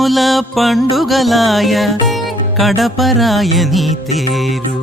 కన్నుల పండుగలాయ కడపరాయని తేరు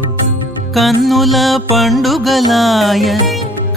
కన్నుల పండుగలాయ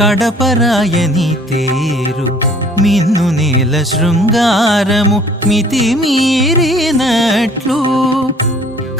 కడపరాయని తేరు మిన్ను నేల శృంగారము మితిమీరినట్లు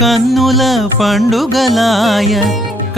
కన్నుల పండుగలాయ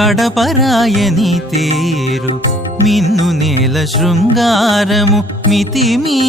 కడపరాయని తేరు మిన్ను నేల శృంగారము మితిమీరినట్లు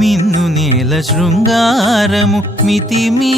మిన్ను నేల శృంగారము మితిమీరినట్లు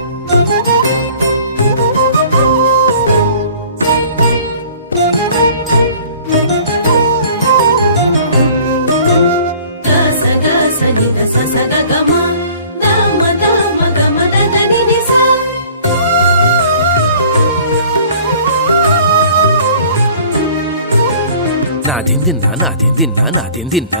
నాదిందిన్నా నాదిందిన్నా నాదిందిన్నా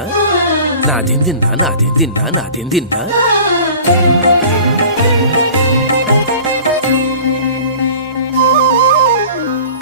నాదిందిన్నా నాదిందిన్నా నాదిందిన్నా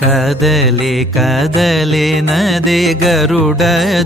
కదలే కదలే నదే గరుడ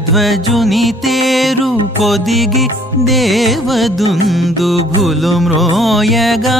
ధ్వజుని తేరు పొదిగి దేవదుందు భులు మ్రోయగా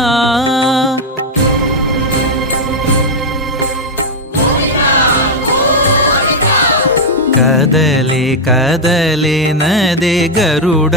కదలే కదలే నదే గరుడ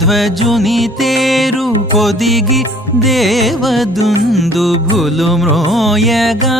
ధ్వజుని తేరు పొదిగి దేవదుందు భులు మ్రోయగా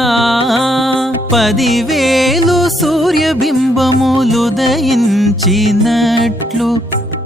10,000 సూర్యబింబములుదయించినట్లు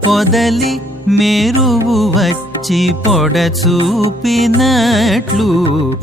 పొదలి మెరువు వచ్చి పొడచూపినట్లు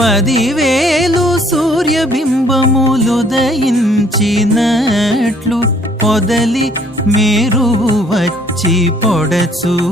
10,000 సూర్యబింబములుదయించినట్లు పొదలి మెరువు వచ్చి పొడచూపినట్లు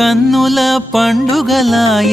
కన్నుల పండుగలాయ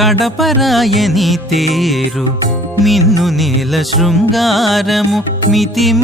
కడపరాయని తేరు మిన్ను నేల శృంగారము మితిమీరినట్లు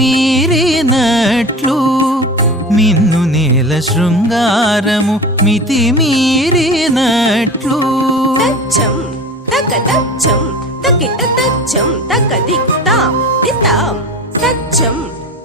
మిన్ను నేల శృంగారము మితిమీరినట్లు తచ్చం తక తచ్చం తకిట తచ్చం తక దిక్తాం దితాం తచ్చం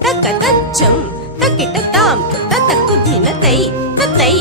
తక తచ్చం తకిట తాం తతకు దినతై తతై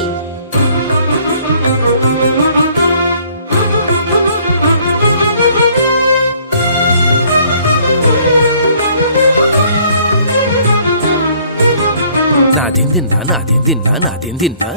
నాదిందిన్నా నాదిందిన్నా నాదిందిన్నా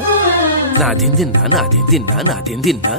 నాదిందిన్నా నాదిందిన్నా నాదిందిన్నా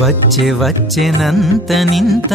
వచ్చే వచ్చెనంత నింత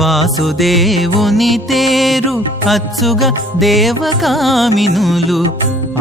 వాసుదేవుని తేరు అచ్చుగా దేవకామినులు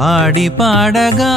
ఆడి పాడగా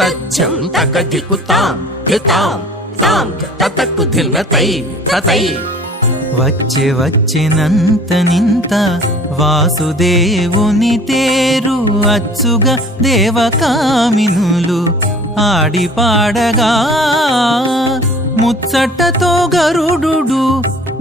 తచ్చం తక దిక్కుతాం దితాం తాం తతకు దినతై తతై వచ్చే వచ్చెనంత నింత వాసుదేవుని తేరు అచ్చుగా దేవకామినులు ఆడి పాడగా ముచ్చటతో గరుడు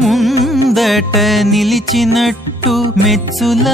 ముందట నిలిచినట్టు మెచ్చుల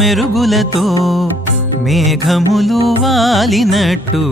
మెరుగులతో మేఘములు వాలినట్టు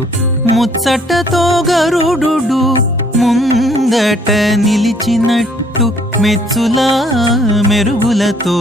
ముచ్చటతో గరుడు ముందట నిలిచినట్టు మెచ్చుల మెరుగులతో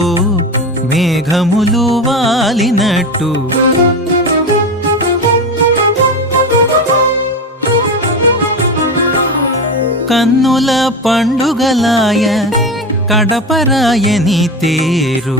మేఘములు వాలినట్టు కన్నుల పండుగలాయ కడపరాయని తేరు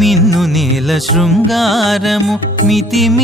మిన్ను నేల శృంగారము మితిమీరినట్లు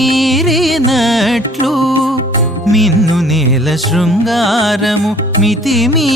మిన్ను నేల శృంగారము మితిమీరినట్లు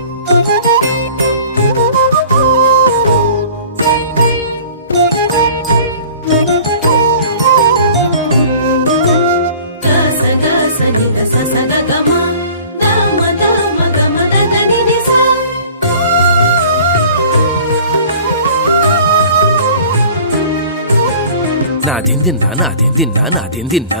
నాదిందిన్నా నాదిందిన్నా నాదిందిన్నా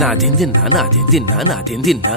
నాదిందిన్నా నాదిందిన్నా నాదిందిన్నా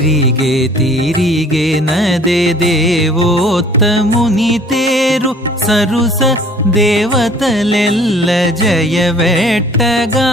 ತಿರಿಗೆ ನದೆ ದೇವೋತ್ತಮುನಿ ತೇರು ಸರುಸ ದೇವತಲೆಲ್ಲ ಜಯವೆಟ್ಟಗಾ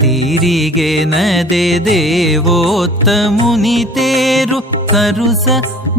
ತಿರಿಗೆ ನದೆ ದೇವೋತ್ತಮುನಿ ತೇರು ಸರುಸ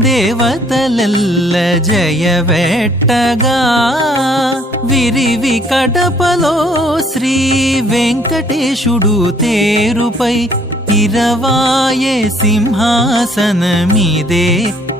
దేవతలెల్ల జయవెట్టగా విరివి కడపలో శ్రీ వెంకటేశుడు తేరుపై ఇరవాయే సింహాసనమిదే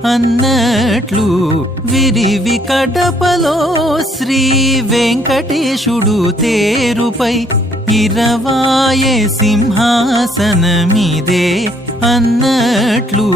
అన్నట్లు విరివి కడపలో శ్రీ వెంకటేశుడు తేరుపై ఇరవాయే సింహాసనమిదే అన్నట్లు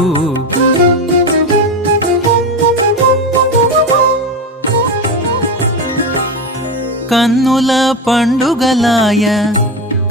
కన్నుల పండుగలాయ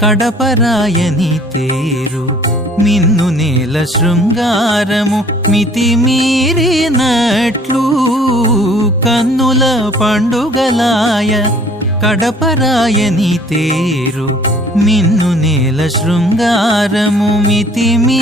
కడపరాయని తేరు మిన్ను నేల శృంగారము మితిమీరినట్లు కన్నుల పండుగలాయ కడపరాయని తేరు మిన్ను నేల శృంగారము మితిమీరినట్లు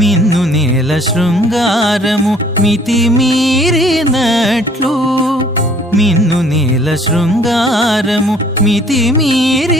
మిన్ను నేల శృంగారము మితిమీరినట్లు మిన్ను నేల శృంగారము మితిమీరినట్లు